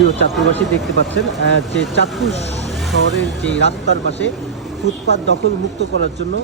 প্রিয় চাঁদপুরবাসী, দেখতে পাচ্ছেন যে চাঁদপুর শহরের যে রাস্তার পাশে ফুটপাত দখল মুক্ত করার জন্য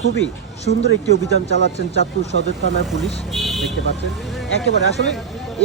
খুবই সুন্দর একটি অভিযান চালাচ্ছেন চাঁদপুর সদর থানার পুলিশ। দেখতে পাচ্ছেন একেবারে আসলে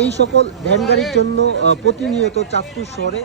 এই সকল ভ্যান গাড়ির জন্য প্রতিনিয়ত চাঁদপুর শহরে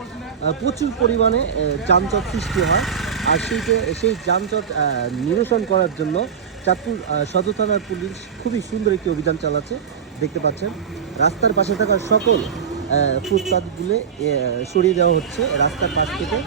প্রচুর পরিমাণে যানজট সৃষ্টি হয়। আর সেই যানজট নিরসন করার জন্য চাঁদপুর সদর থানার পুলিশ খুবই সুন্দর একটি অভিযান চালাচ্ছে। দেখতে পাচ্ছেন রাস্তার পাশে থাকা সকল ফুটপাতগুলো সরিয়ে দেওয়া হচ্ছে রাস্তার পাশ থেকে।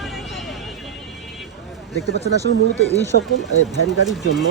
দেখতে পাচ্ছেন আসলে মূলত এই সকল ভ্যান গাড়ির জন্য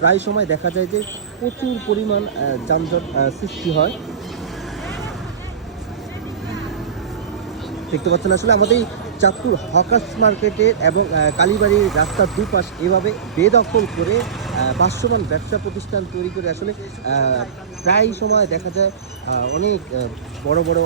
প্রায় সময় দেখা যায় যে প্রচুর পরিমাণ যানজট সৃষ্টি হয়। দেখতে পাচ্ছেন আসলে আমাদের এই চাঁদপুর হকার্স মার্কেটের এবং কালীবাড়ির রাস্তার দুপাশ এভাবে বেদখল করে ভাসমান ব্যবসা প্রতিষ্ঠান তৈরি করে আসলে প্রায় সময় দেখা যায় অনেক বড় বড়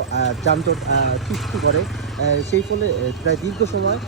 যানজট সৃষ্টি করে। সেই ফলে প্রায় দীর্ঘ সময়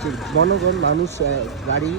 যে জনগণ মানুষ গাড়ি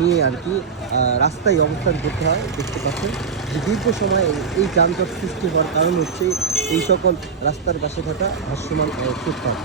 নিয়ে আর কি রাস্তায় অবস্থান করতে হয়। দেখতে পাচ্ছেন যে দীর্ঘ সময় এই যানজট সৃষ্টি হওয়ার কারণ হচ্ছে এই সকল রাস্তার পাশে থাকা ভাসমান ফুটপাত।